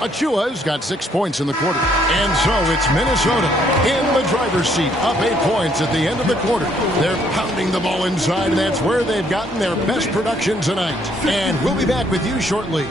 Achua's got 6 points in the quarter. And so it's Minnesota in the driver's seat, up 8 points at the end of the quarter. They're pounding the ball inside, and that's where they've gotten their best production tonight. And we'll be back with you shortly.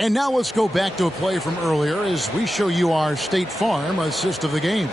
And now let's go back to a play from earlier as we show you our State Farm assist of the game.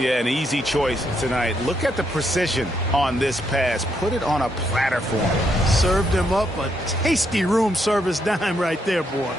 Yeah, an easy choice tonight. Look at the precision on this pass. Put it on a platter for him. Served him up a tasty room service dime right there, boy.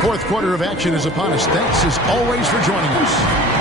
Fourth quarter of action is upon us. Thanks as always for joining us.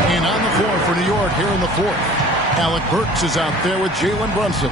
And on the floor for New York here in the fourth. Alec Burks is out there with Jalen Brunson.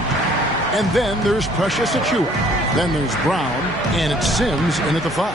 And then there's Precious Achua. Then there's Brown, and it's Sims in at the 5.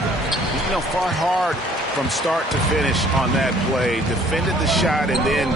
You know, fought hard from start to finish on that play. Defended the shot and then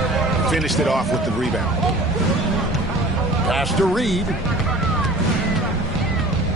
finished it off with the rebound. Pass to Reed.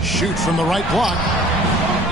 Shoot from the right block.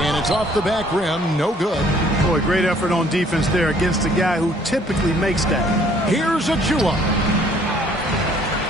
And it's off the back rim. No good. Boy, great effort on defense there against a guy who typically makes that. Here's Achua.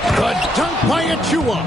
The dunk by Achua.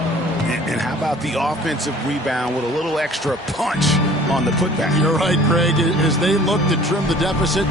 And how about the offensive rebound with a little extra punch on the putback? You're right, Craig. As they look to trim the deficit,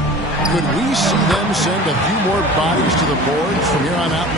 could we see them send a few more bodies to the boards from here on out?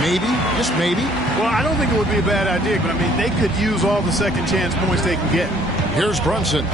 Maybe, just maybe. Well, I don't think it would be a bad idea, but I mean, they could use all the second chance points they can get. Here's Brunson.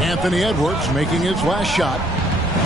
Anthony Edwards making his last shot.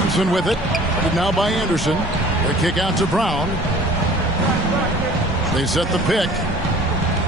Brunson with it. But now by Anderson. The kick out to Brown. They set the pick.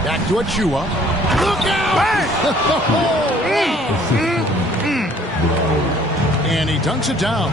Back to Achua. Look out! And he dunks it down.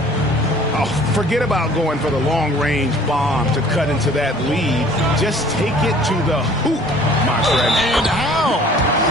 Oh, forget about going for the long-range bomb to cut into that lead. Just take it to the hoop, my friend. And how?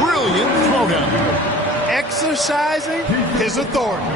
Brilliant throwdown. Exercising his authority.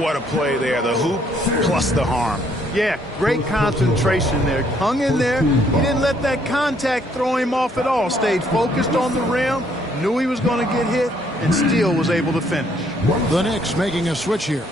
What a play there. The hoop plus the harm. Yeah, great concentration there. Hung in there. He didn't let that contact throw him off at all. Stayed focused on the rim. Knew he was going to get hit and still was able to finish. The Knicks making a switch here.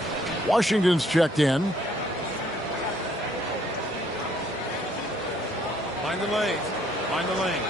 Washington's checked in. Mind the lanes. Mind the lanes.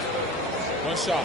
One shot.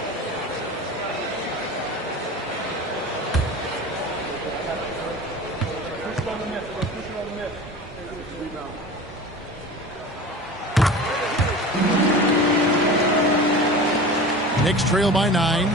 Knicks trail by 9.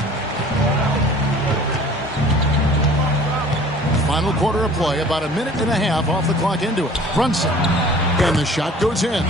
Final quarter of play, about a minute and a half off the clock into it. Brunson. And the shot goes in.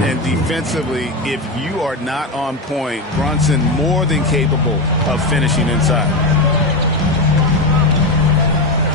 And defensively, if you are not on point, Brunson more than capable of finishing inside.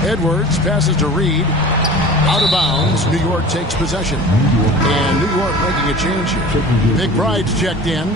Edwards passes to Reed. Out of bounds. New York takes possession. And New York making a change here. McBride's checked in.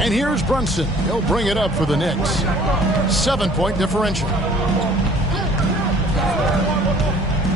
And here's Brunson. He'll bring it up for the Knicks. 7-point differential.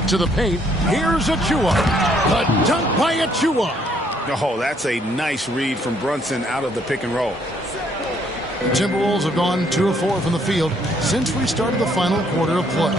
To the paint. Here's Achua. A dunk by Achua. Oh, that's a nice read from Brunson out of the pick and roll. The Timberwolves have gone 2 of 4 from the field since we started the final quarter of play.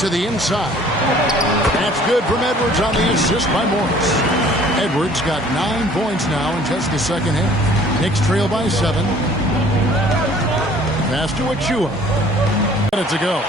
To the inside. That's good from Edwards on the assist by Morris. Edwards got 9 points now in just the second half. Knicks trail by 7. Pass to Achua. Minutes to go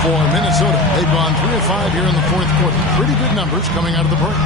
for Minnesota. They've gone 3 of 5 here in the fourth quarter. Pretty good numbers coming out of the break.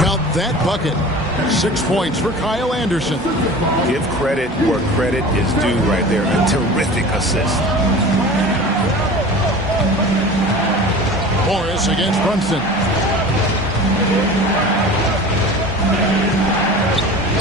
Count that bucket. 6 points for Kyle Anderson. Give credit where credit is due right there. A terrific assist. Morris against Brunson.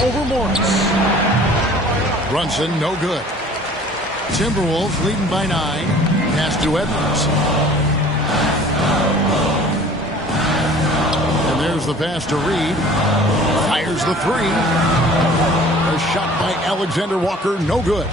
Over Morris. Brunson, no good. Timberwolves leading by 9. Pass to Edwards. And there's the pass to Reed. Fires the 3. A shot by Alexander Walker, no good.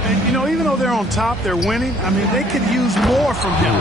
And, you know, even though they're on top, they're winning. I mean, they could use more from him.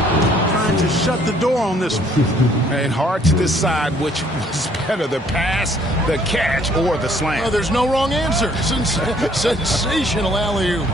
Trying to shut the door on this one. And hard to decide which was better, the pass, the catch, or the slam. Oh, there's no wrong answer. Sensational alley-oop.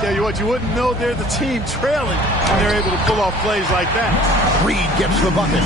Tell you what, you wouldn't know they're the team trailing when they're able to pull off plays like that. Reed gets the bucket.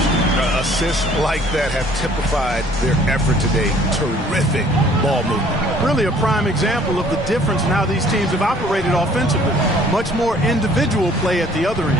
Assists like that have typified their effort today. Terrific ball movement. Really a prime example of the difference in how these teams have operated offensively. Much more individual play at the other end.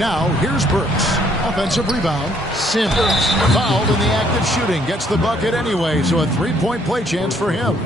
Now, here's Burks. Offensive rebound. Sims. Fouled in the act of shooting. Gets the bucket anyway, so a 3-point play chance for him.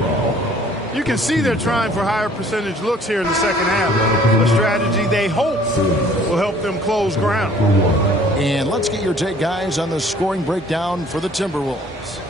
You can see they're trying for higher percentage looks here in the second half. A strategy they hope will help them close ground. And let's get your take, guys, on the scoring breakdown for the Timberwolves.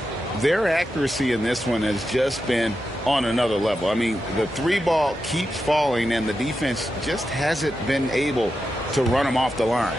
Their accuracy in this one has just been on another level. I mean, the 3-ball keeps falling, and the defense just hasn't been able to run them off the line.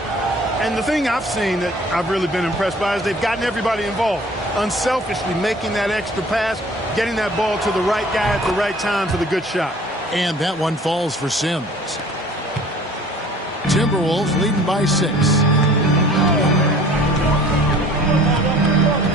And the thing I've seen that I've really been impressed by is they've gotten everybody involved. Unselfishly making that extra pass, getting that ball to the right guy at the right time for the good shot. And that one falls for Sims. Timberwolves leading by 6.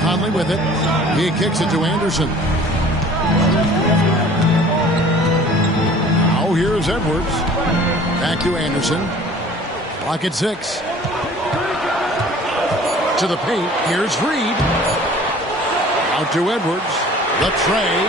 Conley with it. He kicks it to Anderson. Now here's Edwards. Back to Anderson. Clock at 6. to the paint. Here's Reed. Out to Edwards. The tray.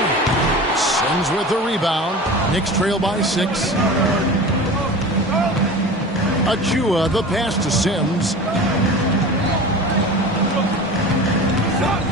Sims with the rebound. Knicks trail by 6. Achua, the pass to Sims.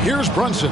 Here's Brunson.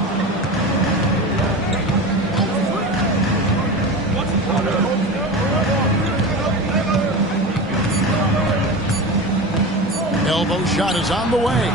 Elbow shot is on the way.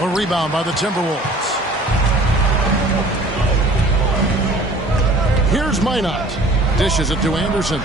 A rebound by the Timberwolves. Here's Minot. Dishes it to Anderson.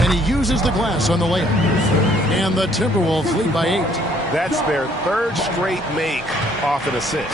And he uses the glass on the layup. And the Timberwolves lead by 8. That's their 3rd straight make off an assist.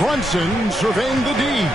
Brunson surveying the D.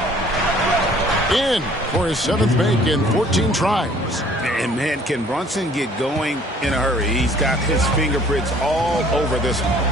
In for his 7th make in 14 tries. And, man, can Brunson get going in a hurry? He's got his fingerprints all over this one.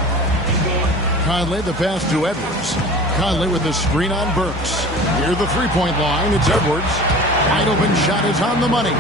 Conley, the pass to Edwards. Conley with the screen on Burks. Near the three-point line, it's Edwards. Wide open shot is on the money.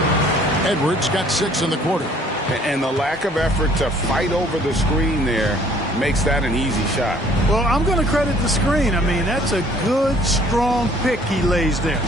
Edwards got 6 in the quarter. And the lack of effort to fight over the screen there makes that an easy shot. Well, I'm going to credit the screen. I mean, that's a good, strong pick he lays there.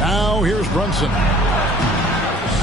Now here's Brunson.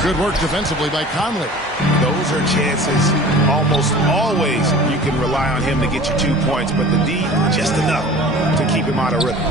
Good work defensively by Conley. Those are chances almost always you can rely on him to get you 2 points, but the D, just enough to keep him out of rhythm.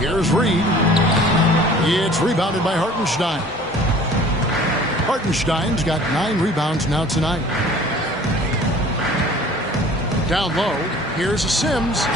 Here's Reed. It's rebounded by Hartenstein. Hartenstein's got 9 rebounds now tonight. Down low, here's Sims.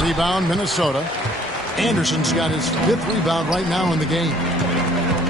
Rebound, Minnesota. Anderson's got his 5th rebound right now in the game.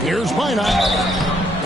Here's Minot.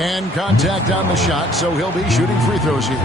And contact on the shot, so he'll be shooting free throws here.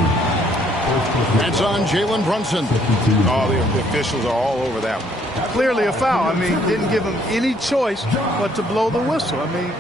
That's on Jalen Brunson. Oh, the officials are all over that one. Clearly a foul. I mean, didn't give him any choice but to blow the whistle. I mean,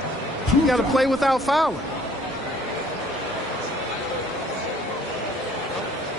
you got to play without fouling.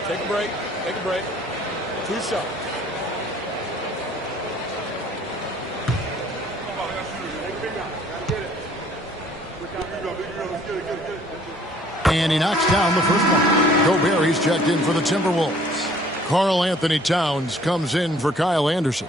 Take a break. Take a break. 2 shots. And he knocks down the first one. Gobert, he's checked in for the Timberwolves. Karl Anthony Towns comes in for Kyle Anderson.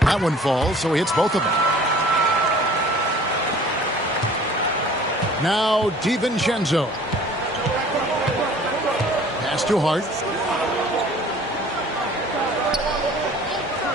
That one falls, so he hits both of them. Now DiVincenzo. Pass to Hart.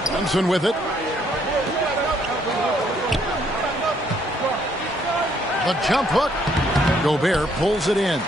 Thompson with it. The jump hook. Gobert pulls it in.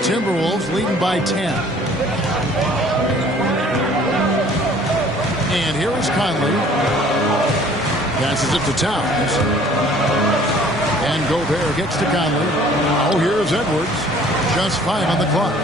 Timberwolves leading by 10. And here is Conley. Passes it to Towns. And Gobert gets to Conley. Oh, here's Edwards. Just 5 on the clock.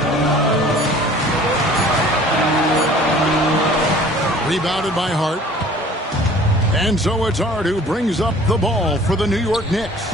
Rebounded by Hart. And so it's Hart who brings up the ball for the New York Knicks.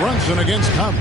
Brunson against Conley.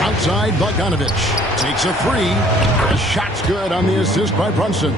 Outside, Bogdanovich takes a 3. The shot's good on the assist by Brunson.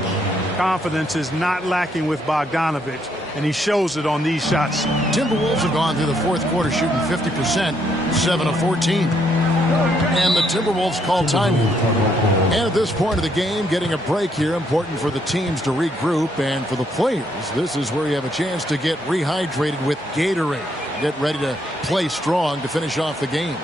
Confidence is not lacking with Bogdanovich, and he shows it on these shots. Timberwolves have gone through the fourth quarter shooting 50%, 7 of 14. And the Timberwolves call time. And at this point of the game, getting a break here, important for the teams to regroup. And for the players, this is where you have a chance to get rehydrated with Gatorade. Get ready to play strong to finish off the game.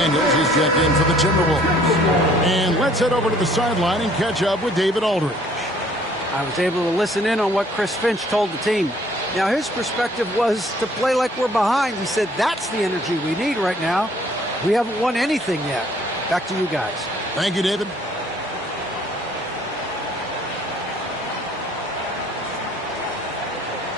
McDaniels is checked in for the Timberwolves. And let's head over to the sideline and catch up with David Aldridge. I was able to listen in on what Chris Finch told the team. Now, his perspective was to play like we're behind. He said that's the energy we need right now. We haven't won anything yet. Back to you guys. Thank you, David.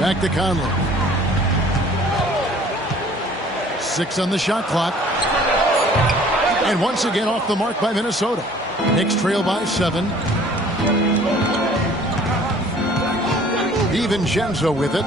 Back to Conley. 6 on the shot clock. And once again off the mark by Minnesota. Knicks trail by 7. DiVincenzo with it.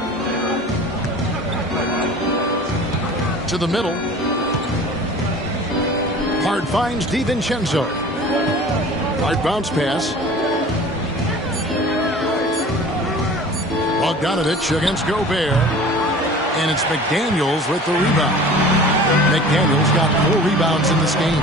To the middle. Hart finds DiVincenzo. Hard bounce pass. Bogdanovich against Gobert. And it's McDaniels with the rebound. McDaniels got 4 rebounds in this game.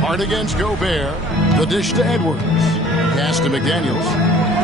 Hart against Gobert. The dish to Edwards. Pass to McDaniels.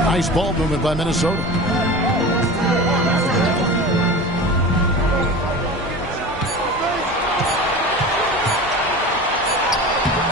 Nice ball movement by Minnesota.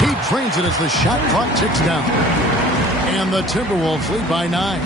He drains it as the shot clock ticks down. And the Timberwolves lead by 9.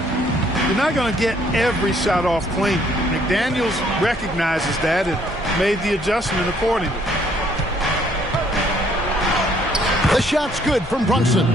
You're not going to get every shot off clean. McDaniels recognizes that and made the adjustment accordingly. The shot's good from Brunson.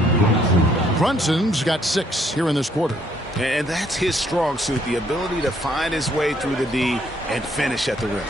Brunson's got 6 here in this quarter. And that's his strong suit, the ability to find his way through the D and finish at the rim.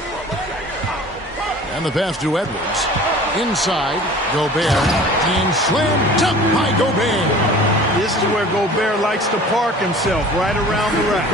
And the pass to Edwards. Inside, Gobert. And slam dunk by Gobert. This is where Gobert likes to park himself, right around the rack.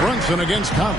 Brunson against Conley.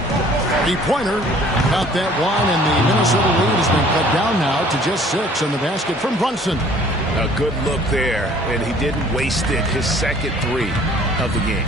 3-pointer. Got that one, and the Minnesota lead has been cut down now to just 6 on the basket from Brunson. A good look there, and he didn't waste it. His second 3 of the game.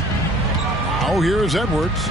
Now here's Edwards.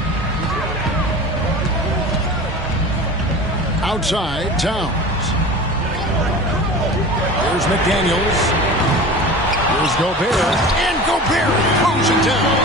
Outside, Towns. Here's McDaniels. Here's Gobert. And Gobert throws it down.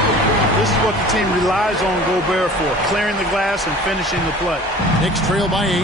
This is what the team relies on Gobert for, clearing the glass and finishing the play. Knicks trail by 8.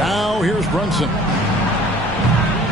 Now here's Brunson.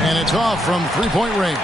And it's off from 3-point range.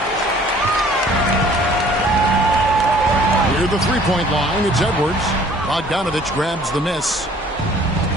Near the 3-point line, it's Edwards. Bogdanovich grabs the miss.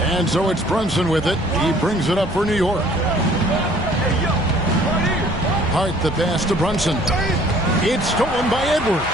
And so it's Brunson with it. He brings it up for New York. Hart the pass to Brunson. It's stolen by Edwards.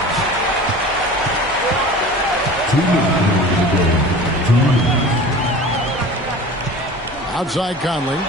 Outside Conley.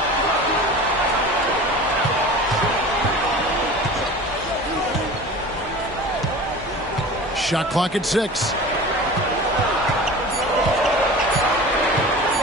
Shot clock at 6.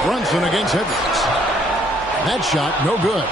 Brunson against Edwards. That shot, no good.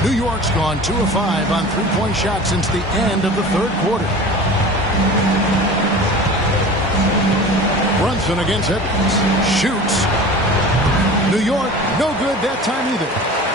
New York's gone 2 of 5 on 3-point shots since the end of the 3rd quarter. Brunson against Edwards. Shoots. New York, no good that time either.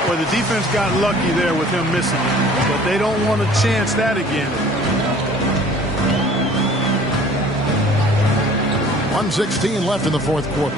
Well, the defense got lucky there with him missing, but they don't want to chance that again. 1:16 left in the 4th quarter.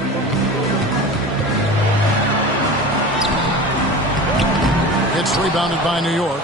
It's rebounded by New York.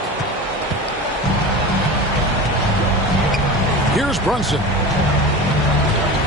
Here's Brunson.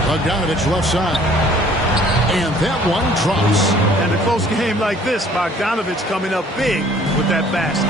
Bogdanovich left side. And that one drops. And a close game like this, Bogdanovich coming up big with that basket.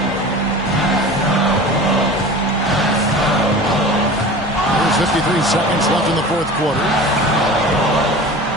There's 53 seconds left in the 4th quarter.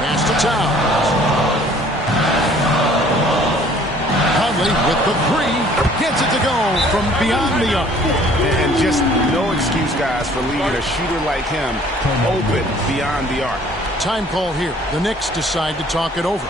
Pass to Towns. Conley with the 3. Gets it to go from beyond the arc. And just no excuse, guys, for leaving a shooter like him open beyond the arc. Time call here. The Knicks decide to talk it over.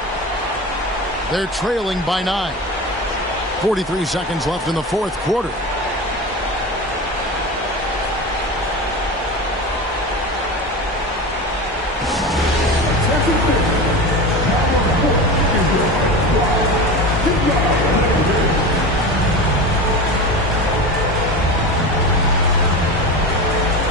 They're trailing by 9. 43 seconds left in the 4th quarter.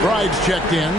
Bride's checked in.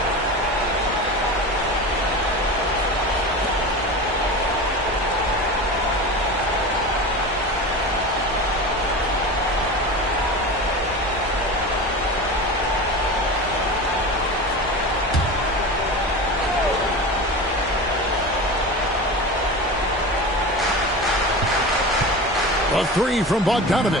A three from Bogdanovich.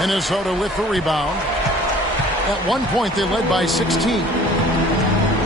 Minnesota with the rebound. At one point, they led by 16.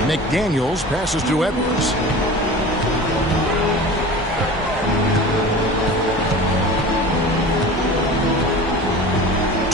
McDaniels passes to Edwards.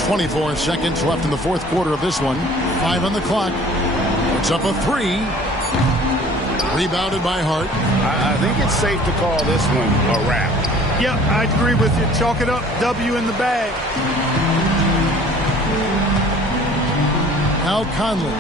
.24 seconds left in the fourth quarter of this one. 5 on the clock. It's up a three. Rebounded by Hart. I think it's safe to call this one a wrap. Yeah, I agree with you. Chalk it up. W in the bag. Al Conley.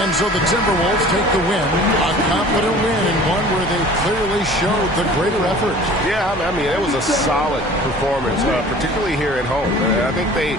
And so the Timberwolves take the win. A confident win and one where they clearly showed the greater effort. Yeah, I mean, it was a solid performance, particularly here at home. I think they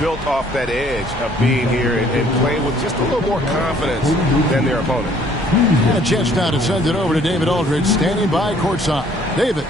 built off that edge of being here and playing with just a little more confidence than their opponent. And a chance now to send it over to David Aldridge, standing by courtside. David.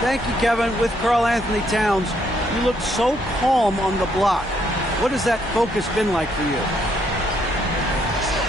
Thank you, Kevin. With Karl Anthony Towns, you looked so calm on the block. What has that focus been like for you?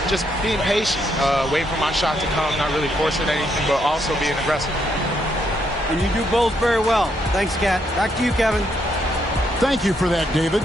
Just being patient, waiting for my shot to come, not really forcing anything, but also being aggressive. And you do both very well. Thanks, Kat. Back to you, Kevin. Thank you for that, David.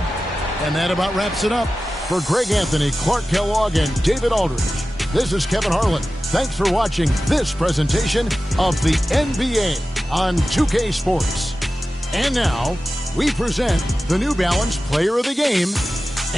And that about wraps it up. For Greg Anthony, Clark Kellogg, and David Aldridge, this is Kevin Harlan. Thanks for watching this presentation of the NBA on 2K Sports. And now, we present the New Balance Player of the Game,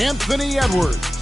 Anthony Edwards.